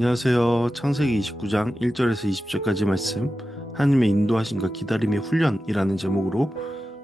안녕하세요. 창세기 29장 1절에서 20절까지 말씀, 하나님의 인도하심과 기다림의 훈련이라는 제목으로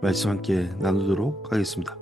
말씀 함께 나누도록 하겠습니다.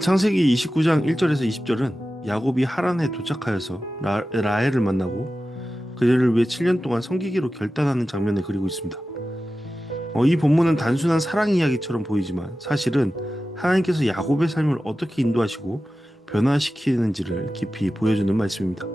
창세기 29장 1절에서 20절은 야곱이 하란에 도착하여서 라헬을 만나고 그녀를 위해 7년 동안 섬기기로 결단하는 장면을 그리고 있습니다. 이 본문은 단순한 사랑 이야기처럼 보이지만 사실은 하나님께서 야곱의 삶을 어떻게 인도하시고 변화시키는지를 깊이 보여주는 말씀입니다.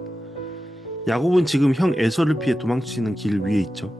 야곱은 지금 형 에서를 피해 도망치는 길 위에 있죠.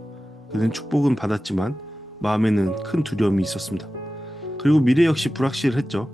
그는 축복은 받았지만 마음에는 큰 두려움이 있었습니다. 그리고 미래 역시 불확실했죠.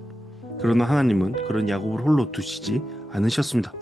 그러나 하나님은 그런 야곱을 홀로 두시지 않으셨습니다.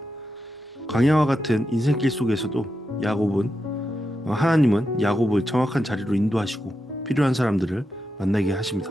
광야와 같은 인생길 속에서도 하나님은 야곱을 정확한 자리로 인도하시고 필요한 사람들을 만나게 하십니다.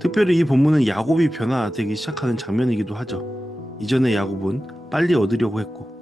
특별히 이 본문은 야곱이 변화되기 시작하는 장면이기도 하죠. 이전에 야곱은 빨리 얻으려고 했고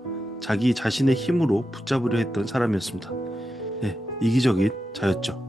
자기 자신의 힘으로 붙잡으려 했던 사람이었습니다. 이기적인 자였죠.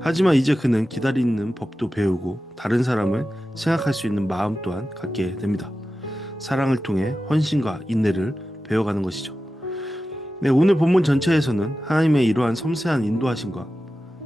하지만 이제 그는 기다리는 법도 배우고 다른 사람을 생각할 수 있는 마음 또한 갖게 됩니다. 사랑을 통해 헌신과 인내를 배워가는 것이죠. 오늘 본문 전체에서는 하나님의 이러한 섬세한 인도하심과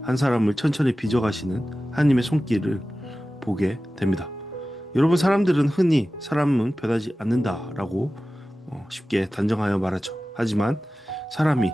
한 사람을 천천히 빚어가시는 하나님의 손길을 보게 됩니다. 여러분, 사람들은 흔히 사람은 변하지 않는다라고 쉽게 단정하여 말하죠. 하지만 사람이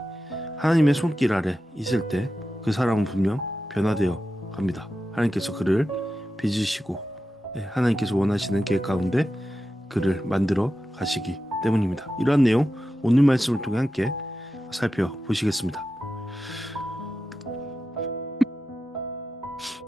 하나님의 손길 아래 있을 때 그 사람은 분명 변화되어 갑니다. 하나님께서 그를 빚으시고 하나님께서 원하시는 계획 가운데 그를 만들어 가시기 때문입니다. 이러한 내용 오늘 말씀을 통해 함께 살펴보시겠습니다.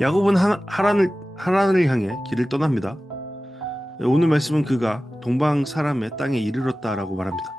야곱은 하란을 향해 길을 떠납니다. 오늘 말씀은 그가 동방 사람의 땅에 이르렀다라고 말합니다.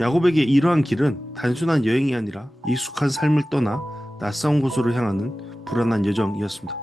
야곱에게 이러한 길은 단순한 여행이 아니라 익숙한 삶을 떠나 낯선 곳으로 향하는 불안한 여정이었습니다.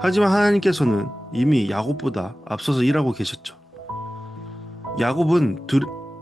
하지만 하나님께서는 이미 야곱보다 앞서서 일하고 계셨죠. 야곱은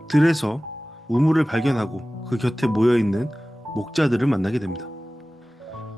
들에서 우물을 발견하고 그 곁에 모여있는 목자들을 만나게 됩니다.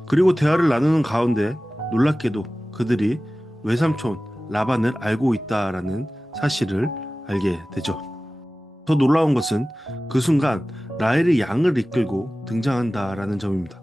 그리고 대화를 나누는 가운데 놀랍게도 그들이 외삼촌 라반을 알고 있다라는 사실을 알게 되죠. 더 놀라운 것은 그 순간 라헬이 양을 이끌고 등장한다라는 점입니다.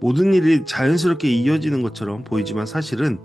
모든 일이 자연스럽게 이어지는 것처럼 보이지만 사실은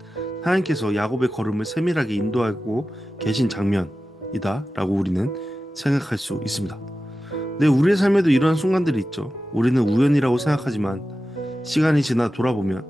하나님께서 야곱의 걸음을 세밀하게 인도하고 계신 장면이다라고 우리는 생각할 수 있습니다. 우리의 삶에도 이러한 순간들이 있죠. 우리는 우연이라고 생각하지만 시간이 지나 돌아보면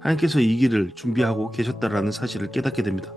하나님께서 이 길을 준비하고 계셨다라는 사실을 깨닫게 됩니다.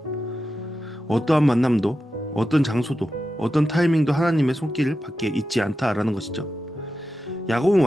어떠한 만남도, 어떤 장소도, 어떤 타이밍도 하나님의 손길 밖에 있지 않다라는 것이죠. 야곱은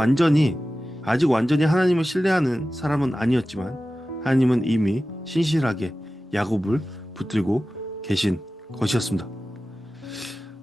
아직 완전히 하나님을 신뢰하는 사람은 아니었지만 하나님은 이미 신실하게 야곱을 붙들고 계신 것이었습니다.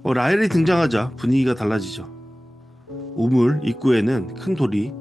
라헬이 등장하자 분위기가 달라지죠. 우물 입구에는 큰 돌이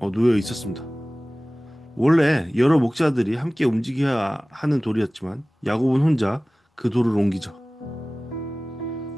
놓여 있었습니다. 원래 여러 목자들이 함께 움직여야 하는 돌이었지만 야곱은 혼자 그 돌을 옮기죠.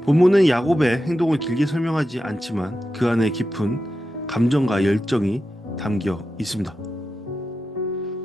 본문은 야곱의 행동을 길게 설명하지 않지만 그 안에 깊은 감정과 열정이 담겨 있습니다.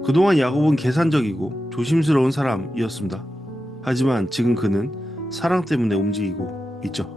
그동안 야곱은 계산적이고 조심스러운 사람이었습니다. 하지만 지금 그는 사랑 때문에 움직이고 있죠.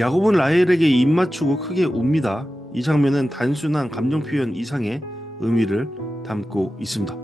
야곱은 라헬에게 입 맞추고 크게 웁니다. 이 장면은 단순한 감정 표현 이상의 의미를 담고 있습니다.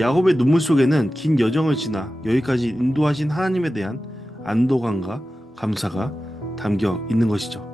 야곱의 눈물 속에는 긴 여정을 지나 여기까지 인도하신 하나님에 대한 안도감과 감사가 담겨 있는 것이죠.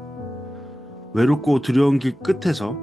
외롭고 두려운 길 끝에서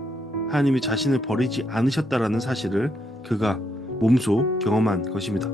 하나님이 자신을 버리지 않으셨다라는 사실을 그가 몸소 경험한 것입니다.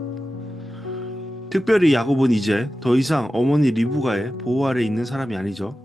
특별히 야곱은 이제 더 이상 어머니 리브가의 보호 아래 있는 사람이 아니죠.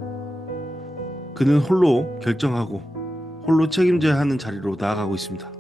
그는 홀로 결정하고 홀로 책임져야 하는 자리로 나아가고 있습니다.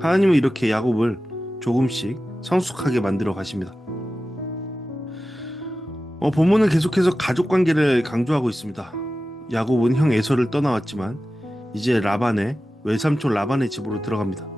하나님은 이렇게 야곱을 조금씩 성숙하게 만들어 가십니다. 본문은 계속해서 가족관계를 강조하고 있습니다. 야곱은 형 에서를 떠나왔지만 이제 외삼촌 라반의 집으로 들어갑니다.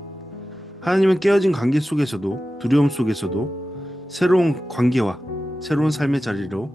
하나님은 깨어진 관계 속에서도 두려움 속에서도 새로운 관계와 새로운 삶의 자리로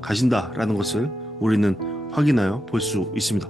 가신다라는 것을 우리는 확인하여 볼 수 있습니다.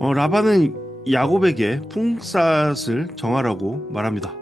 라반은 야곱에게 품삯을 정하라고 말합니다.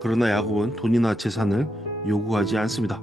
그러나 야곱은 돈이나 재산을 요구하지 않습니다.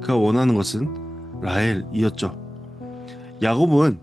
그가 원하는 것은 라헬이었죠. 야곱은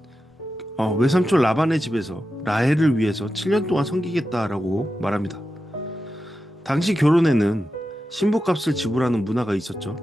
외삼촌 라반의 집에서 라헬을 위해서 7년 동안 섬기겠다라고 말합니다. 당시 결혼에는 신부값을 지불하는 문화가 있었죠.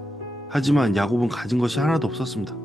하지만 야곱은 가진 것이 하나도 없었습니다.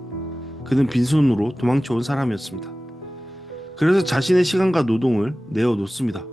그는 빈손으로 도망쳐온 사람이었습니다. 그래서 자신의 시간과 노동을 내어놓습니다.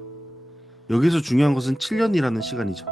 여기서 중요한 것은 7년이라는 시간이죠.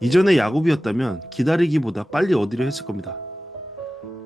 이전에 야곱이었다면 기다리기보다 빨리 얻으려 했을 겁니다.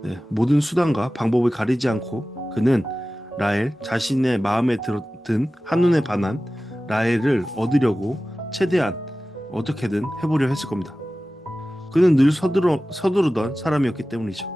네, 모든 수단과 방법을 가리지 않고 그는 라헬, 자신의 마음에 든 한눈에 반한 라헬을 얻으려고 최대한 어떻게든 해보려 했을 겁니다. 그는 늘 서두르던 사람이었기 때문이죠.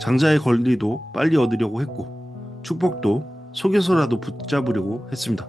장자의 권리도 빨리 얻으려고 했고 축복도 속여서라도 붙잡으려고 했습니다.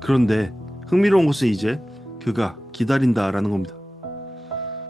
그런데 흥미로운 것은 이제 그가 기다린다라는 겁니다.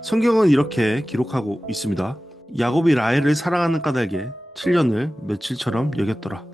성경은 이렇게 기록하고 있습니다. 야곱이 라헬을 사랑하는 까닭에 7년을 며칠처럼 여겼더라.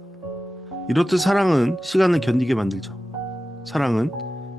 이렇듯 사랑은 시간을 견디게 만들죠. 사랑은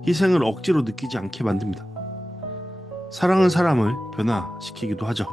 희생을 억지로 느끼지 않게 만듭니다. 사랑은 사람을 변화시키기도 하죠.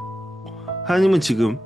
하나님은 지금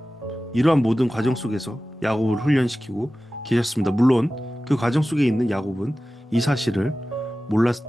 이러한 모든 과정 속에서 야곱을 훈련시키고 계셨습니다. 물론 그 과정 속에 있는 야곱은 이 사실을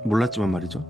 몰랐지만 말이죠.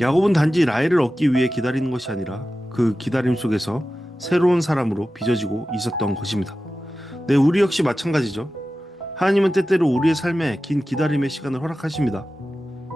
야곱은 단지 라헬을 얻기 위해 기다리는 것이 아니라 그 기다림 속에서 새로운 사람으로 빚어지고 있었던 것입니다. 네, 우리 역시 마찬가지죠. 하나님은 때때로 우리의 삶에 긴 기다림의 시간을 허락하십니다.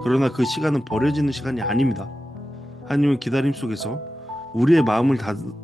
그러나 그 시간은 버려지는 시간이 아닙니다. 하나님은 기다림 속에서 우리의 마음을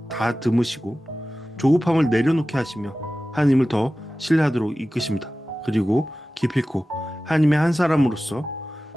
다듬으시고 조급함을 내려놓게 하시며 하나님을 더 신뢰하도록 이끄십니다. 그리고 기필코 하나님의 한 사람으로서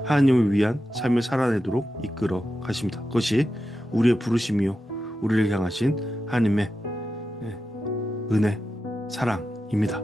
하나님을 위한 삶을 살아내도록 이끌어 가십니다. 그것이 우리의 부르심이요 우리를 향하신 하나님의 은혜, 사랑입니다.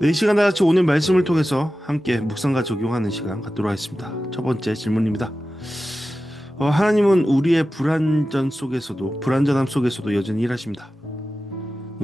네, 이 시간 다 같이 오늘 말씀을 통해서 함께 묵상과 적용하는 시간 갖도록 하겠습니다. 첫 번째 질문입니다. 하나님은 우리의 불안함 속에서도 여전히 일하십니다.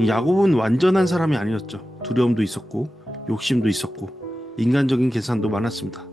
야곱은 완전한 사람이 아니었죠. 두려움도 있었고 욕심도 있었고 인간적인 계산도 많았습니다.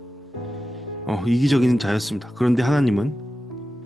이기적인 자였습니다. 그런데 하나님은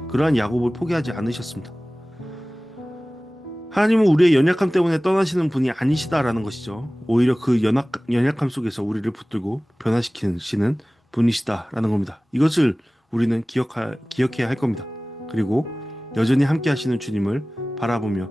그러한 야곱을 포기하지 않으셨습니다. 하나님은 우리의 연약함 때문에 떠나시는 분이 아니시다라는 것이죠. 오히려 그 연약함 속에서 우리를 붙들고 변화시키시는 분이시다라는 겁니다. 이것을 우리는 기억해야 할 겁니다. 그리고 여전히 함께 하시는 주님을 바라보며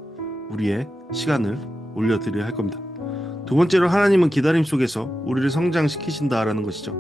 우리의 시간을 올려드려야 할 겁니다. 두 번째로 하나님은 기다림 속에서 우리를 성장시키신다라는 것이죠.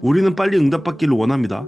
우리는 빨리 응답받기를 원합니다.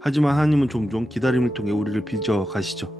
하지만 하나님은 종종 기다림을 통해 우리를 빚어 가시죠.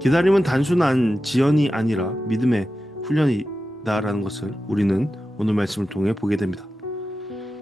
기다림은 단순한 지연이 아니라 믿음의 훈련이다라는 것을 우리는 오늘 말씀을 통해 보게 됩니다.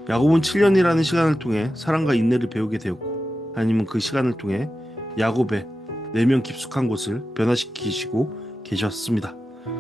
야곱은 7년이라는 시간을 통해 사랑과 인내를 배우게 되었고 하나님은 그 시간을 통해 야곱의 내면 깊숙한 곳을 변화시키시고 계셨습니다.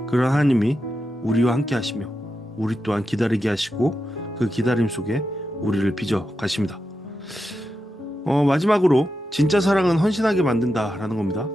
그런 하나님이 우리와 함께 하시며 우리 또한 기다리게 하시고 그 기다림 속에 우리를 빚어 가십니다. 마지막으로 진짜 사랑은 헌신하게 만든다라는 겁니다.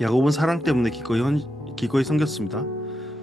야곱은 사랑 때문에 기꺼이 섬겼습니다.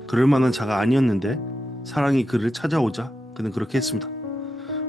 그럴 만한 자가 아니었는데 사랑이 그를 찾아오자 그는 그렇게 했습니다.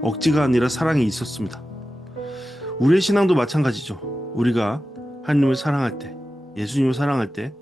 억지가 아니라 사랑이 있었습니다. 우리의 신앙도 마찬가지죠. 우리가 하나님을 사랑할 때, 예수님을 사랑할 때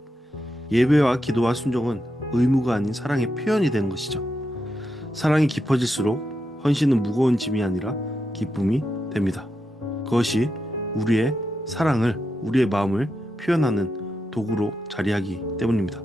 예배와 기도와 순종은 의무가 아닌 사랑의 표현이 되는 것이죠. 사랑이 깊어질수록 헌신은 무거운 짐이 아니라 기쁨이 됩니다. 그것이 우리의 사랑을, 우리의 마음을 표현하는 도구로 자리하기 때문입니다.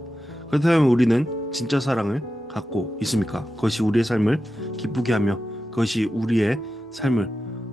그렇다면 우리는 진짜 사랑을 갖고 있습니까? 그것이 우리의 삶을 기쁘게 하며 그것이 우리의 삶을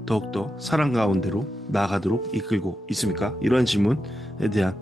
더욱더 사랑 가운데로 나아가도록 이끌고 있습니까? 이러한 질문에 대한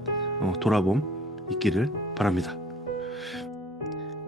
돌아봄 있기를 바랍니다.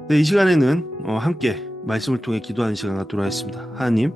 네, 이 시간에는 함께 말씀을 통해 기도하는 시간 갖도록 하겠습니다. 하나님,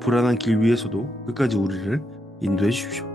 불안한 길 위에서도 끝까지 우리를 인도해 주십시오.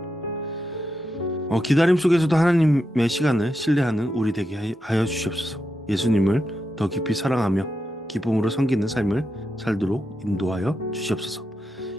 기다림 속에서도 하나님의 시간을 신뢰하는 우리 되게 하여 주시옵소서. 예수님을 더 깊이 사랑하며 기쁨으로 섬기는 삶을 살도록 인도하여 주시옵소서.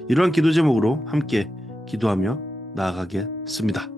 이러한 기도 제목으로 함께 기도하며 나아가겠습니다.